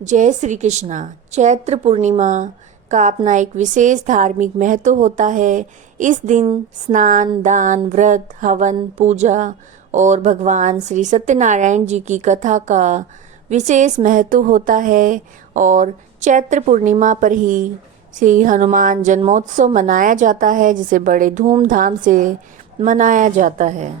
जय श्री कृष्णा। चैत्र पूर्णिमा का अपना एक विशेष धार्मिक महत्व होता है। इस दिन स्नान, दान, व्रत, हवन, पूजा और भगवान श्री सत्यनारायण जी की कथा का विशेष महत्व होता है। और चैत्र पूर्णिमा पर ही श्री हनुमान जन्मोत्सव मनाया जाता है, जिसे बड़े धूमधाम से मनाया जाता है।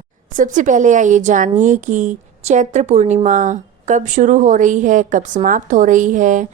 सबसे पहले आइए जानिए कि चैत्र पूर्णिमा कब शुरू हो रही है, कब समाप्त हो रही है।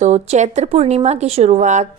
तो चैत्र पूर्णिमा की शुरुआत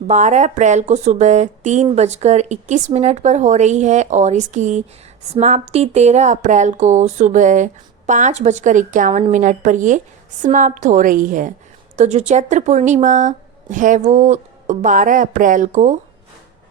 12 अप्रैल को सुबह 3:21 पर हो रही है और इसकी समाप्ति 13 अप्रैल को सुबह 5:51 पर ये समाप्त हो रही है। तो जो चैत्र पूर्णिमा है वो 12 अप्रैल को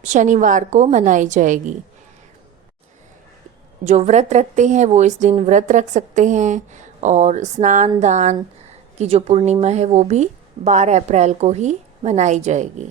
शनिवार को मनाई जाएगी। जो व्रत रखते हैं वो इस दिन व्रत रख सकते हैं और स्नान दान की जो पूर्णिमा है वो भी 12 अप्रैल को ही मनाई जाएगी।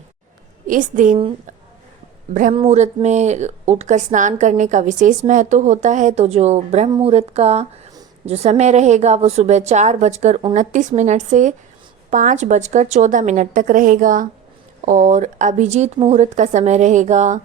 इस दिन ब्रह्म मुहूर्त में उठकर स्नान करने का विशेष महत्व होता है। तो जो ब्रह्म मुहूर्त का जो समय रहेगा वो सुबह 4:29 से 5:14 तक रहेगा और अभिजीत मुहूर्त का समय रहेगा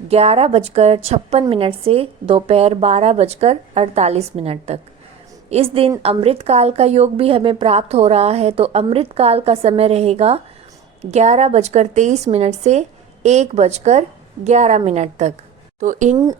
11:56 से दोपहर 12:48 तक। इस दिन अमृत काल का योग भी हमें प्राप्त हो रहा है। तो अमृत काल का समय रहेगा 11:23 से 1:11 तक। तो इन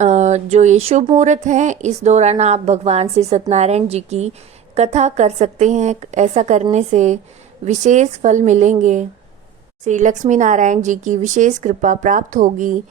जो ये शुभ मुहूर्त हैं, इस दौरान आप भगवान श्री सत्यनारायण जी की कथा कर सकते हैं। ऐसा करने से विशेष फल मिलेंगे। श्री लक्ष्मी नारायण जी की विशेष कृपा प्राप्त होगी।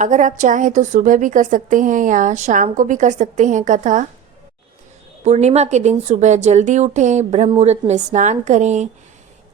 अगर आप चाहें तो सुबह भी कर सकते हैं या शाम को भी कर सकते हैं कथा। पूर्णिमा के दिन सुबह जल्दी उठें, ब्रह्म मुहूर्त में स्नान करें।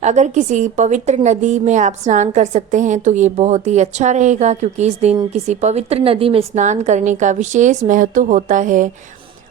अगर किसी पवित्र नदी में आप स्नान कर सकते हैं तो ये बहुत ही अच्छा रहेगा, क्योंकि इस दिन किसी पवित्र नदी में स्नान करने का विशेष महत्व होता है।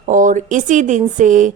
और इसी दिन से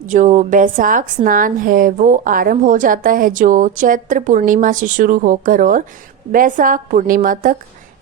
जो बैसाख स्नान है वो आरंभ हो जाता है, जो चैत्र पूर्णिमा से शुरू होकर और बैसाख पूर्णिमा तक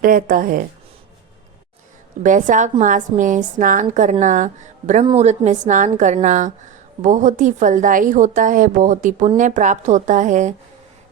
रहता है। बैसाख मास में स्नान करना, ब्रह्म मुहूर्त में स्नान करना बहुत ही फलदायी होता है, बहुत ही पुण्य प्राप्त होता है,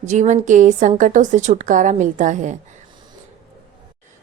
जीवन के संकटों से छुटकारा मिलता है।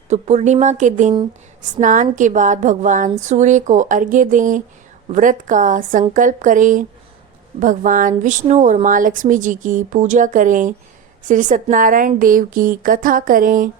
तो पूर्णिमा के दिन स्नान के बाद भगवान सूर्य को अर्घ्य दें, व्रत का संकल्प करें, भगवान विष्णु और माँ लक्ष्मी जी की पूजा करें, श्री सत्यनारायण देव की कथा करें।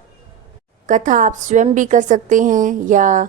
कथा आप स्वयं भी कर सकते हैं या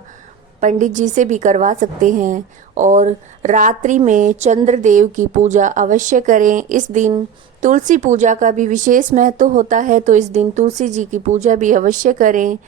पंडित जी से भी करवा सकते हैं। और रात्रि में चंद्रदेव की पूजा अवश्य करें। इस दिन तुलसी पूजा का भी विशेष महत्व होता है, तो इस दिन तुलसी जी की पूजा भी अवश्य करें।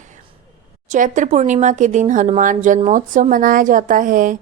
चैत्र पूर्णिमा के दिन हनुमान जन्मोत्सव मनाया जाता है।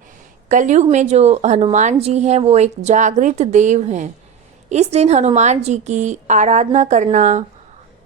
कलयुग में जो हनुमान जी हैं वो एक जागृत देव हैं। इस दिन हनुमान जी की आराधना करना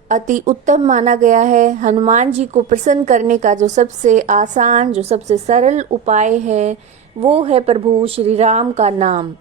अति उत्तम माना गया है। हनुमान जी को प्रसन्न करने का जो सबसे आसान, जो सबसे सरल उपाय है वो है प्रभु श्री राम का नाम।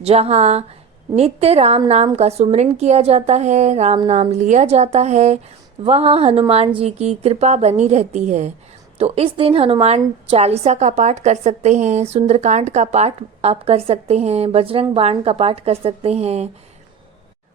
जहाँ नित्य राम नाम का सुमिरन किया जाता है, राम नाम लिया जाता है, वहाँ हनुमान जी की कृपा बनी रहती है। तो इस दिन हनुमान चालीसा का पाठ कर सकते हैं, सुंदरकांड का पाठ आप कर सकते हैं, बजरंग बाण का पाठ कर सकते हैं।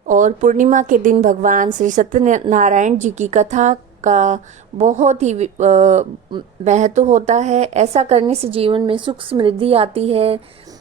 और पूर्णिमा के दिन भगवान श्री सत्यनारायण जी की कथा का बहुत ही महत्व होता है। ऐसा करने से जीवन में सुख समृद्धि आती है,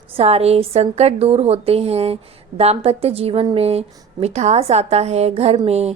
सारे संकट दूर होते हैं, दाम्पत्य जीवन में मिठास आता है, घर में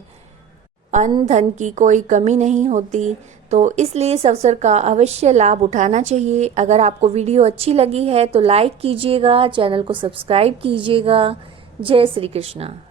अन्न धन की कोई कमी नहीं होती। तो इसलिए इस अवसर का अवश्य लाभ उठाना चाहिए। अगर आपको वीडियो अच्छी लगी है तो लाइक कीजिएगा, चैनल को सब्सक्राइब कीजिएगा। जय श्री कृष्णा।